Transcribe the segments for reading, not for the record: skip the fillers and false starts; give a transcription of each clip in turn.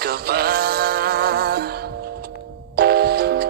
ka ba?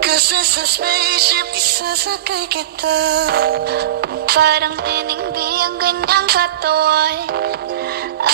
Kasi sa spaceship isasakay kita. Parang niningbi ang ganyang katawan.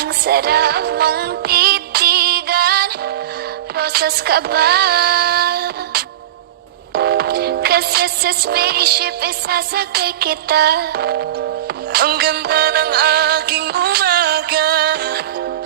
Ang sarap mong titigan. Rosas ka ba? Kasi sa spaceship isasakay kita. Ang ganda ng aking umaga,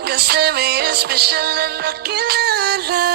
kasi may espesyal na nakilala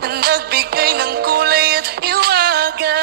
na nagbigay ng kulay at hiwaga.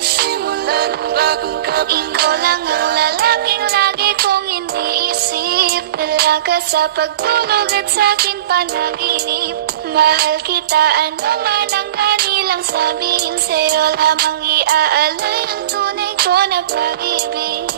Simula ng bagong kabanata, Ikaw lang ang lalaking lagi kong iniisip. Dalaga sa pagtulog at sa'kin panaginip. Mahal kita, ano man ang kanilang sabihin. Sa'yo lamang iaalay ang tunay ko na pag-ibig.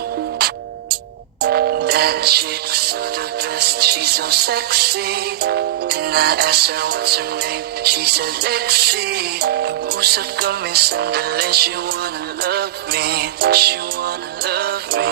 that chick so the best, she's so sexy. And I asked her what's her name, she said Lexi. Nag-usap kami sandali, she wanna love me, she wanna love me.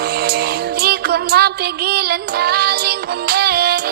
Di ko mapigilan na lingunin.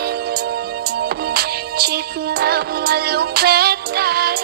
Chick na malupet at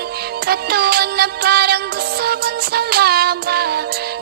katawan na parang gusto kong sumama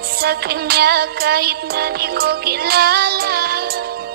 sa kanya kahit na di ko kilala.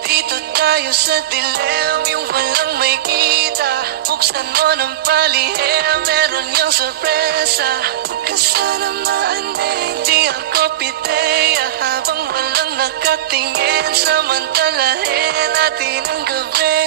Dito tayo sa dilim, yung walang may kita. Buksan mo ng palihim, meron yung sorpresa. Huwag ka sana maaning, di ako piteya. Habang walang nakatingin, samantalahin natin ang gabi.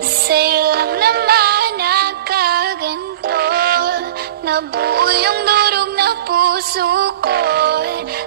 Sa'yo lang naman nakaganto. Nabuo yung durog na puso ko.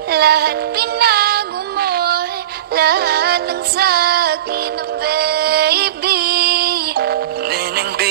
Lahat pinago mo, lahat ng sa'kin, oh baby. Neneng B,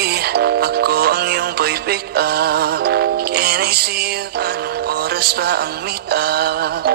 ako ang iyong boy pick up. Can I see you? Anong oras pa ang meet up?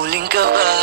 Uling ka ba?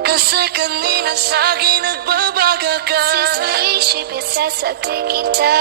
Kasi kanina sa'kin nagbabaga ka. Si spaceship, isasakay kita.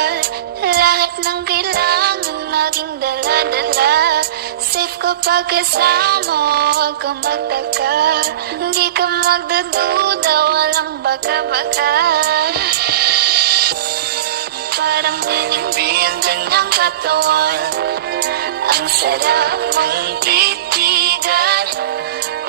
Lahat ng kailangan maging dala-dala. Safe ko pag kasama mo, huwag kang magtaka. Hindi ka magdaduda, walang baka-baka. Parang niningbi ang kanyang katawan. Ang sarap mong titigan.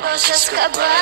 Rosas ka ba?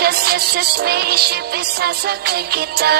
Kasi sa spaceship isasakay kita.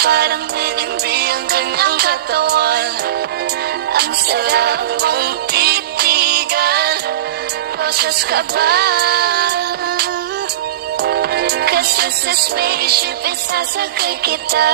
Parang niningbi ang kanyang katawan. Ang sarap mong titigan. Rosas ka ba? Kasi sa spaceship isasakay kita.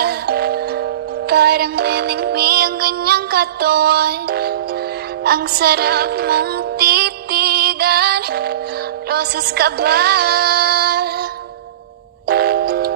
Parang niningbi ang kanyang katawan. Ang sarap mong titigan. Rosas ka ba?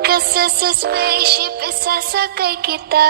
Kasi sa spaceship isasakay kita.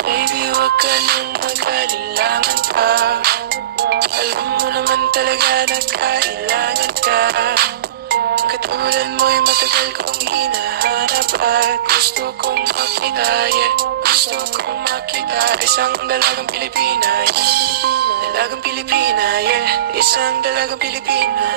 Baby, wag ka nang mag-alilangan pa. Alam mo naman talaga na kailangan ka. Katulad mo'y matagal kong hinahanap at gusto kong makita, yeah. Gusto kong makita isang dalagang Pilipina, yeah. Dalagang Pilipina, yeah. Isang dalagang Pilipina.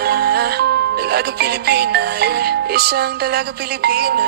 Dalagang Pilipina, yeah. Isang dalagang Pilipina.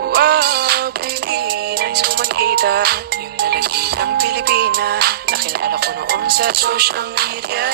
Wow, baby, nais kong makita yung dalagang Pilipina. Nakilala ko noon sa social media.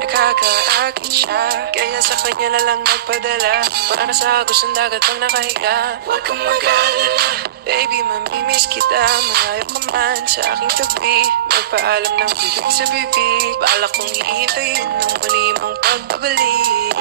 Nakakaakit siya, kaya sa kanya na lang nagpadala. Para sa agos ng dagat ang nakahiga. Huwag kang mag-alala, baby, mamimiss kita. Malayo ka man sa aking tabi. Magpaalam ng bibig sa bibig. Balak kong hihintayin ng muli mong pagbabalik.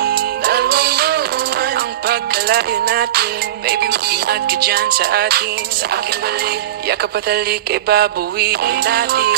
Dalawang buwan ang pagkalayo natin. Baby, mag-ingat ka dyan sa atin. Sa akin balik, yakap at halik ay babawiin natin.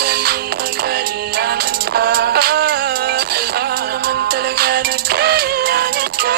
Kailangan pa. Alam mo naman talaga na kailangan ka.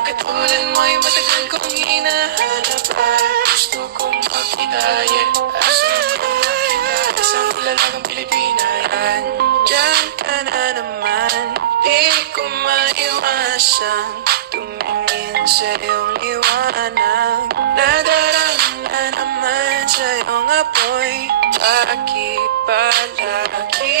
Katulad mo'y matagal kong hinahanap at gusto kong makita, yeah. Asan ko makita, isang dalagang Pilipina yan. Diyan ka na naman, di ko maiwasang tumingin sa iyong liwanag. Nadaraan na naman sa iyong apoy, bakit palagi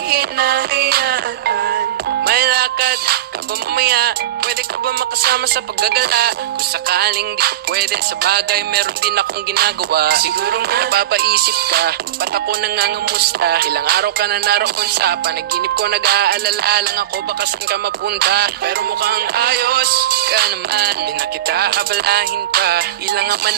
hinahayaan? May lakad ka ba mamaya? Pwede ka ba makasama sa paggagala? Kung sakaling di ko pwede sa bagay, meron din akong ginagawa. Siguro nga napapaisip ka, ba't ako nangangamusta? Ilang araw ka na naroon sa panaginip ko, nag-aalala lang ako baka saan ka mapunta. Pero mukhang ayos ka naman, di na kita abalahin pa. Ilang nga man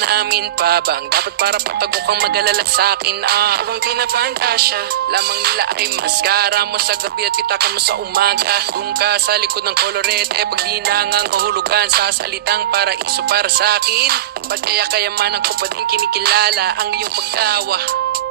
namin pa ba ang dapat para patago kang mag-alala sa'kin? Habang pinapantasya, lamang nila ay maskara mo sa gabi at kita ka mo sa umaga. Kung ka sa likod ng kolorete, pag di nangang kahulugan sa salitang paraiso para sa'kin. Ba't kaya-kayamanan ko pa din kinikilala ang iyong pagtawa?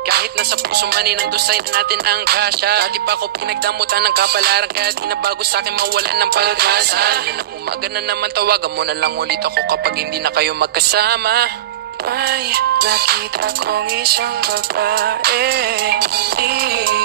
Kahit nasa puso man nandusay na natin ang kasya. Dati pa ako pinagdamutan ng kapalaran, kaya di na bago sa'kin mawalan ng pag-asa. Ngayon na umaga na naman, tawagan mo na lang ulit ako kapag hindi na kayo magkasama. May nakita kong isang babae, di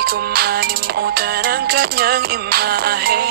ko manimutan ang kanyang imahe.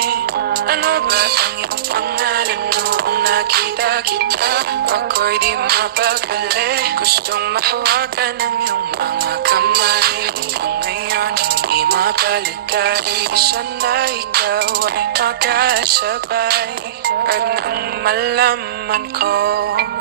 Ano ba ang iyong pangalan noong nakita kita? Ako'y di mapakali, gustong mahawakan ang iyong mga kamay. Hanggang ngayon hindi mapaligay, sana ikaw ay makasabay. At nang malaman ko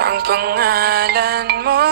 ang pangalan mo,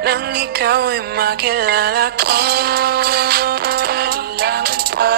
nang ikaw ay makilala ko, kailangan pa.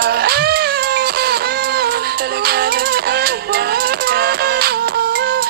Talaga nagkailangan ka.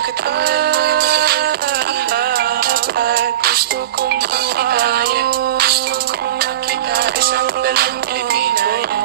Katulad mo yung matagal at gusto kong makita, yeah. Gusto kong makita isang dalagang Pilipina, yeah.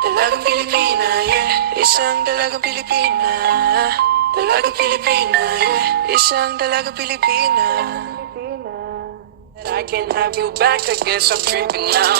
Dalagang Pilipina, yeah. Isang dalagang Pilipina. Dalagang Pilipina, yeah. Isang dalagang Pilipina. I can't have you back, I guess I'm tripping now.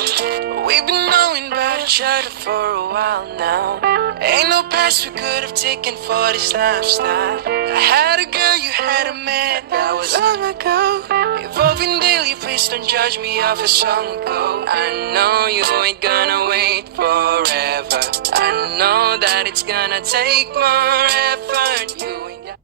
We've been knowing about each other for a while now. Ain't no past we could have taken for this lifestyle. I had a girl, you had a man, that was long ago. Evolving daily, please don't judge me off a song ago. I know you ain't gonna wait forever. I know that it's gonna take more effort. You ain't got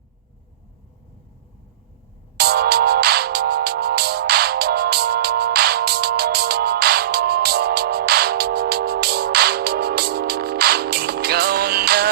ikaw na,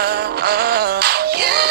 yeah.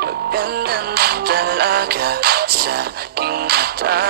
Maganda na talaga sa aking mata.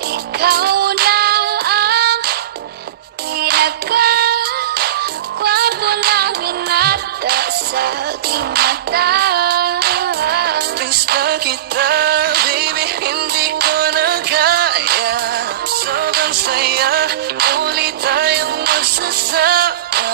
Ikaw na ang pinaka-gwapo namin nata sa aking mata. Please na kita, baby, hindi ko na kaya. Sobrang saya, muli tayong magsasama.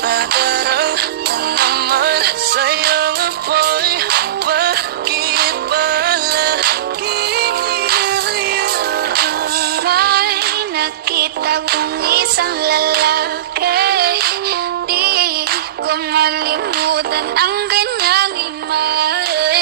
Nadarang na naman sa iyong apoy, bakit palagi hinahayaan? May nakita kong isang lalaki, di ko malimutan ang kanyang imahe.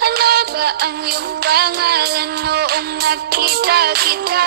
Ano ba ang iyong pangalan noong nakita kita?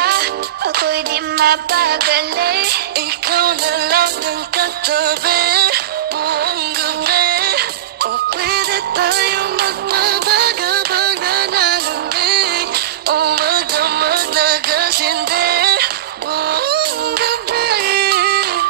Ako'y di mapagali. Ikaw na lang ang katabi buong gabi. O pwede tayo magpapagabag na nalamig, o magdamag na gasindi buong gabi.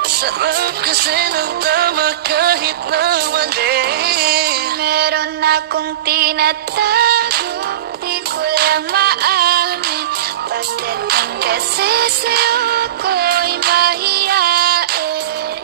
Sarap kasi ng tama kahit na mali. Meron akong tinatago, di ko lang maamin. Pagdating kasi sa'yo ako'y mahiyain.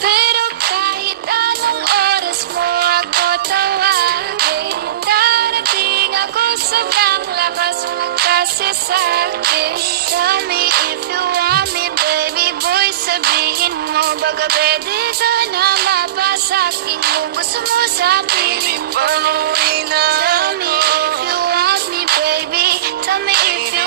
Pero kahit anong oras mo ako tawagin, darating ako, sobrang lakas mo kasi sa'kin. Tell me if you want me, baby boy, sabihin mo baga pwede sana mapasakin kung gusto mo sa'kin. Di ba umuwi na Tell me if you want me, baby. Tell me if you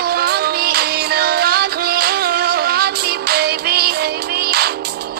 want me, if you want me, if you want me, baby.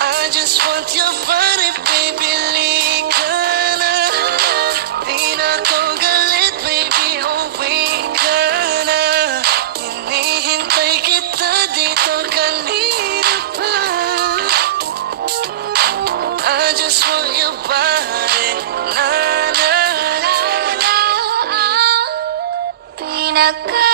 I just want your body, baby, leave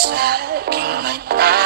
sa aking mata.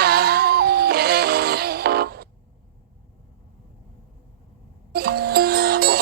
Yeah.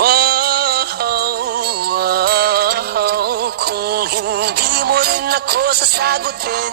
Wow, kung hindi mo rin ako sasagutin,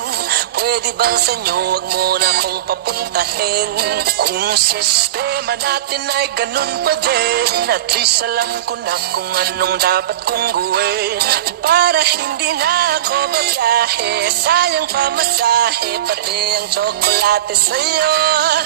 pwede bang sa inyo wag mo na akong papuntahin? Kung sistema natin ay ganun pa din, at least alam ko na kung anong dapat kong gawin. Para hindi na ako babiyahe, sayang pamasahe, pati ang tsokolate sa'yo.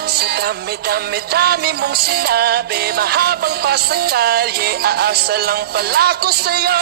Sa dami-dami-dami mong sinabi, mahabang pa sa kalye, aasa lang pala ko sa'yo.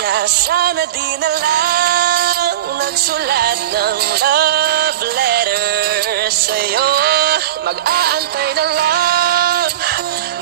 Kaya sana di na lang nagsulat ng love letter sa'yo. Mag-aantay na lang,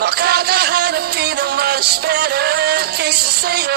makakahanap din ng much better kaysa sa'yo.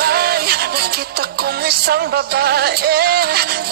May nakita kong isang babae,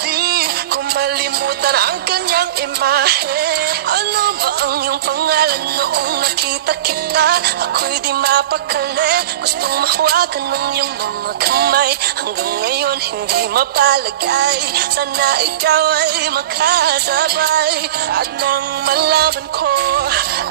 di ko malimutan ang kanyang imahe. Ano ba ang iyong pangalan noong nakita kita? Ako'y di mapakali, gustong mahawakan ng iyong mga kamay. Hanggang ngayon hindi mapalagay, sana ikaw ay makasabay. At nang malaman ko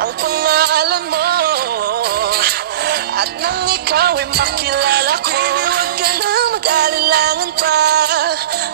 ang pangalan mo, at nang ikaw ay makilala ko, baby, wag ka na mag-alilangan pa.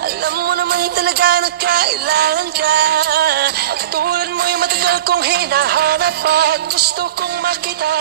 Alam mo naman talaga na kailangan ka. Ang katulad mo'y matagal kong hinahanap, at gusto kong makita,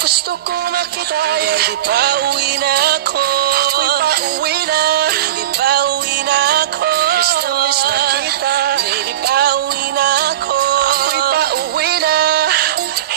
gusto kong makita. Baby, pauwi na ako, ako'y pauwi na. Baby, pauwi na ako, miss na kita. Baby, pauwi na ako, ako'y pauwi na.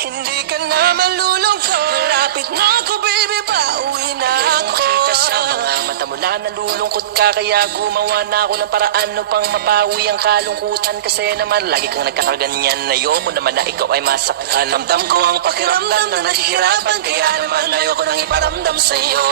Hindi ka na malulungkot, malapit na ako, baby, pauwi na ako. Kita sa mga mata mo na nalulungkot ka, kaya gumawa na ako ng paraan upang mapawi ang kalungkutan. Kasi naman lagi kang nagkakaganyan, ayoko naman na ikaw ay masaktan. Ramdam ko ang pakiramdam na nahihirapan, kaya naman ayoko nang iparamdam sa'yo.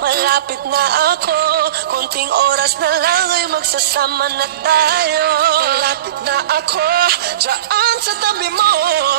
Malapit na ako, konting oras na lang ay magsasama na tayo. Malapit na ako, dyan sa tabi mo,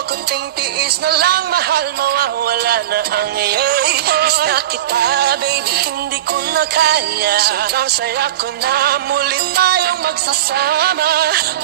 konting tiis na lang, mahal, mawawala na ang iyong miss na kita, baby, hindi ko na kaya. Sobrang saya ko na muli tayong magsasama.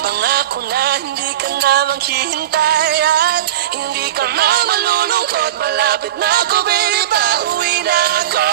Pangako na hindi ka na maghihintay, at hindi ka na malulungkot. Malapit na ako, baby, pauwi na ako.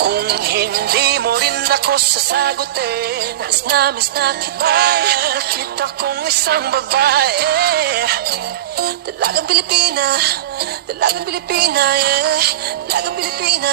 Kung hindi mo rin ako sasagutin, miss na kita. Nakita kong isang babae, dalagang Pilipina, dalagang Pilipina, yeah. Dalagang Pilipina,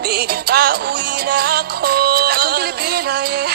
baby, pauwi na ako. Dalagang Pilipina, yeah.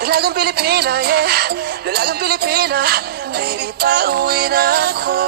Dalagang Pilipina, yeah. Dalagang Pilipina, baby, pauwi na ako.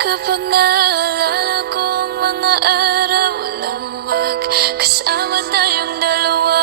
Kapag naalala ko ang mga araw na magkasama tayong dalawa,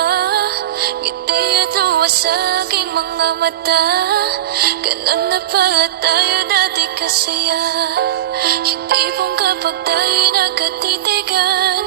ngiti at luha sa aking mga mata. Ganun na pala tayo dati kasaya. Yung tipong kapag tayo'y nagkatitigan,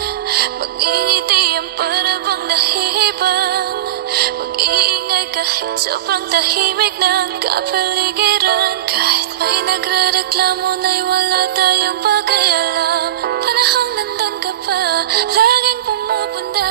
mag-ingiti ang para bang nahihibang. Mag-iingay kahit sobrang tahimik ng kapaligiran. Kahit may nagre-reklamo na'y wala tayong pakialam. Panahong nandun ka pa, laging pumupunta.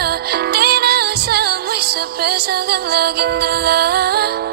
Di naasang may sorpresa kang laging dala.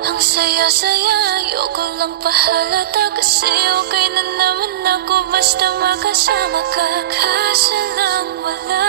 Ang saya-saya, ayoko lang pahalata, kasi okay na naman ako basta makasama ka. Kaso lang wala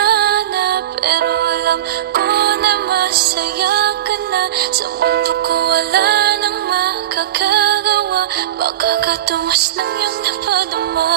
na, pero alam ko na masaya ka na. Sa mundo ko wala nang makakagawa, makakatumas ng iyong napadama.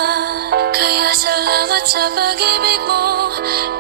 Kaya salamat sa pag-ibig mo,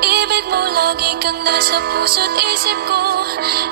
ibig mo lagi kang nasa puso't isip ko.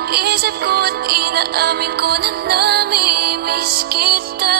Isip ko at inaamin ko na nami-miss kita,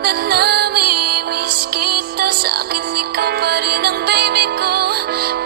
na nami-miss kita. Sa akin ikaw pa rin ang baby ko,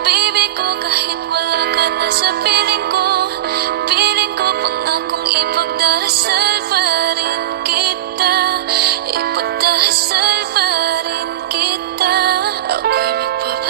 baby ko, kahit wala ka na sa piling ko. Piling ko pangakong ipagdarasal pa rin kita, ipagdarasal pa rin kita. Ako'y magpapasalamat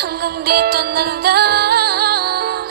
hanggang dito na lang.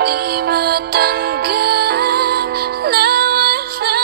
Di matanggap na wala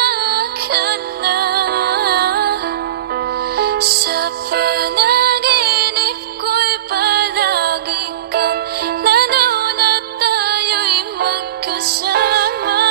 ka na. Sa panaginip ko'y palagi kang nandun at tayo'y magkasama.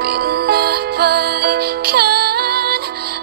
Pinapalikan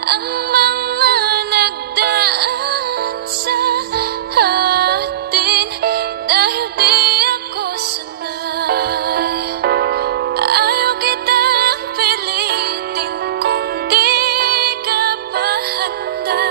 ang mga nagdaan sa atin dahil di ako sanay. Ayaw kitang pilitin kung di ka pa handa.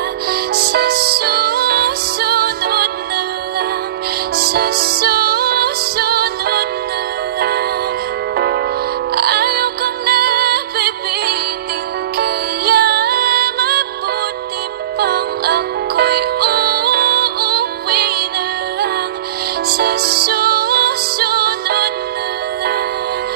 Sa susunod na lang, sa susunod na lang. Ayaw kang nabibitin, kaya mabuti pang ako'y uuwi na lang. Sa susunod na lang.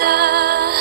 Dahan-dahan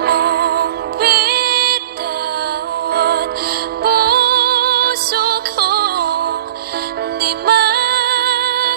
mong bitawan, puso kong di makalaban.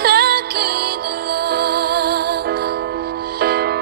Lagi na lang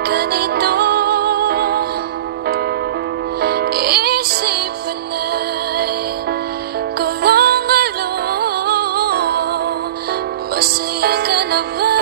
ganito, isipan ay gulong-gulong. Masaya ka na ba?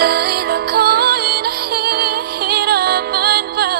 Dahil ako'y nahihirapan pa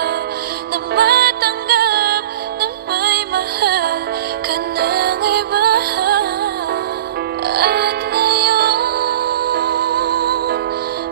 na matanggap na may mahal ka ng iba. At ngayon,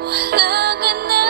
wala ka na,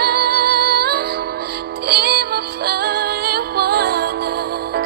di mapaliwanag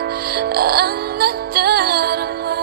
ang nadarama.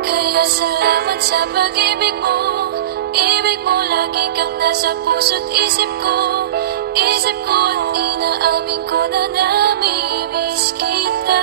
Kaya salamat sa pag-ibig mo. Ibig mo lagi kang nasa puso't isip ko. Isip ko at inaamin ko na namimiss kita.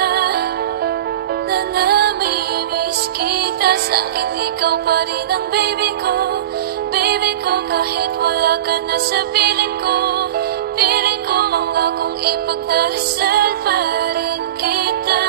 Na namimiss kita. Sa'kin ikaw pa rin ang baby ko. Baby ko kahit wala ka na sa piling ko. Piling ko mangakong ipagdarasal pa rin kita.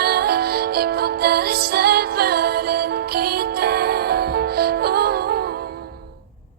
Ipagdarasal pa rin kita.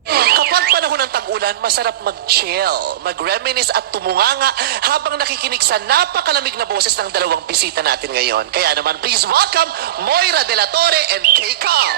Kapag panahon ng tag-ulan, masarap mag-chill, mag-reminisce at tumunganga habang nakikinig sa napakalamig na boses ng dalawang bisita natin ngayon. Kaya naman, please welcome Moira De La Torre and Kay Carl.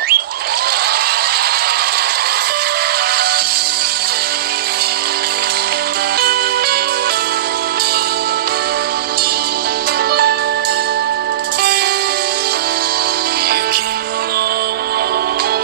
You came along,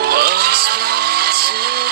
but it's not till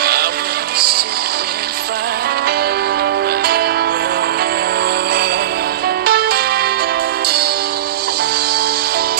I was simply fine.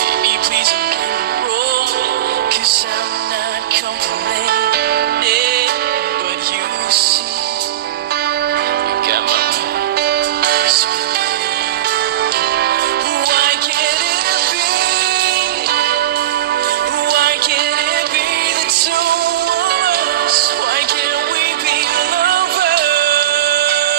Baby, please don't get me wrong.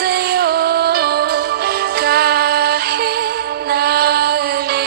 sa'yo kahit nalilipad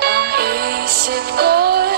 ang isip ko'y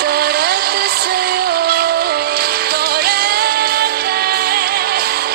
torete sa'yo. Torete,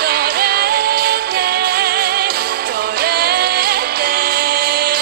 torete, torete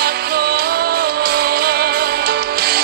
ako.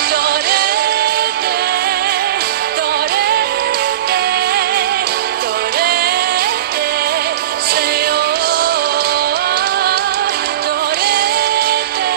Torete, torete, torete sa'yo. Torete,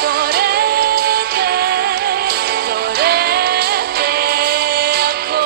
torete, torete ako.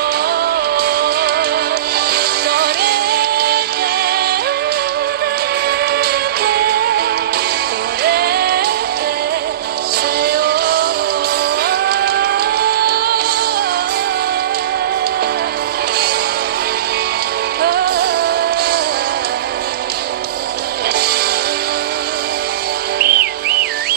Torete, sa'yo.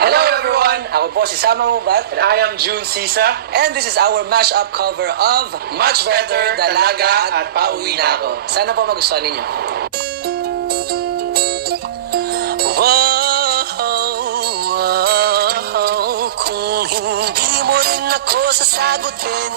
Hello everyone! Ako po si Sama Mubat. And I am June Sisa. And this is our mashup cover of Much Better, Dalaga at Pauwi na Ako. Sana po magustuhan ninyo. Kung hindi mo rin ako sasagutin,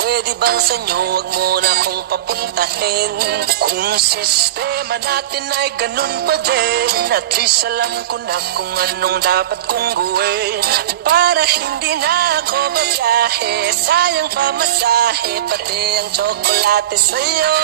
pwede bang sa inyo wag mo na akong papuntahin? Kung sistema natin ay ganun pa din, at least alam ko na kung anong dapat kong gawin. Para hindi na ako babiyahe, sayang pamasahe, pati ang tsokolate sa'yo.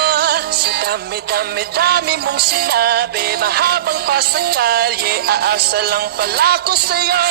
Sa dami-dami-dami mong sinabi, mahabang pa sa kalye, aasa lang pala ko sa'yo.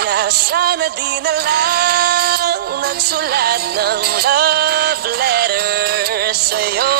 Kaya sana di na lang nagsulat ng love letter sa'yo.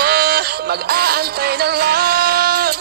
Mag-aantay na lang,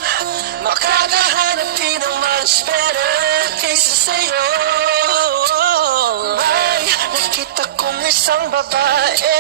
makakahanap din ng much better kaysa sa'yo. May nakita kong isang babae,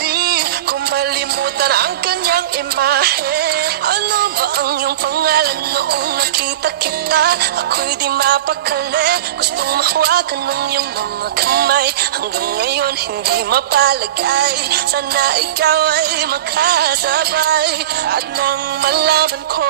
di ko malimutan ang kanyang imahe. Ano ba ang iyong pangalan noong nakita kita? Ako'y di mapakali, gustong mahawakan ng iyong mga kamay. Hanggang ngayon hindi mapalagay, sana ikaw ay makasabay. At nang malaman ko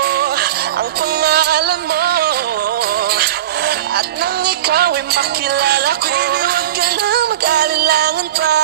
ang pangalan mo, at nang ikaw ay makilala ko, baby, huwag ka na mag-alilangan pa.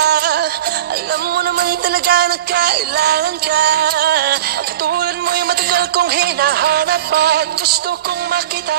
Alam mo naman talaga na kailangan ka. Ang katulad mo'y matagal kong hinahanap, at gusto kong makita,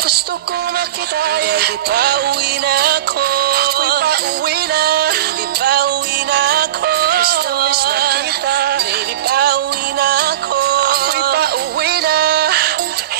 gusto kong makita. Baby, pauwi na ako. Ako'y pauwi na. Baby, pauwi na ako. Miss na kita. Baby, pauwi na ako. Ako'y pauwi na.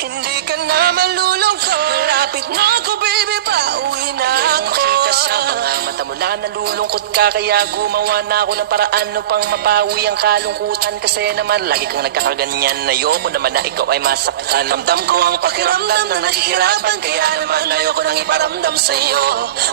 Hindi ka na malulungkot. Malapit na ako, baby, pauwi na ako. Makita sa mga mata mo na nalulungkot ka, kaya gumawa na ako ng paraan upang mapawi ang kalungkutan. Kasi naman lagi kang nagkakaganyan, ayoko naman na ikaw ay masaktan. Ramdam ko ang pakiramdam na nahihirapan, kaya naman ayoko nang iparamdam sa'yo.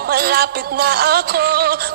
Malapit na ako,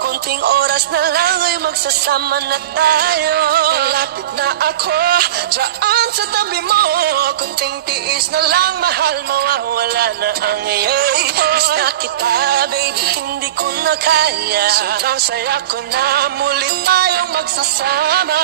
kunting oras na lang ay magsasama na tayo. Malapit na ako, dyan sa tabi mo, kunting tiis na lang, mahal, mawawala na ang iyong miss na kita, baby, hindi ko na kaya. Sobrang saya ko na muli tayong magsasama.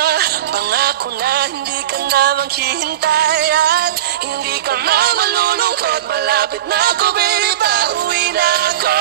Pangako na hindi ka na maghihintay, at hindi ka na malulungkot. Malapit na ako, baby, pauwi na ako.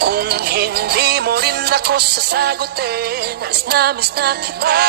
Kung hindi mo rin ako sasagutin, miss na kita.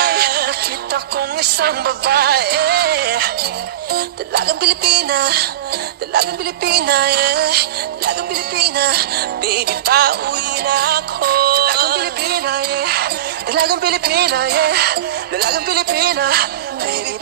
Nakita kong isang babae, dalagang Pilipina, dalagang Pilipina, yeah. Dalagang Pilipina, baby, pauwi na ako. Dalagang Pilipina, yeah. Dalagang Pilipina, yeah. Dalagang Pilipina, baby,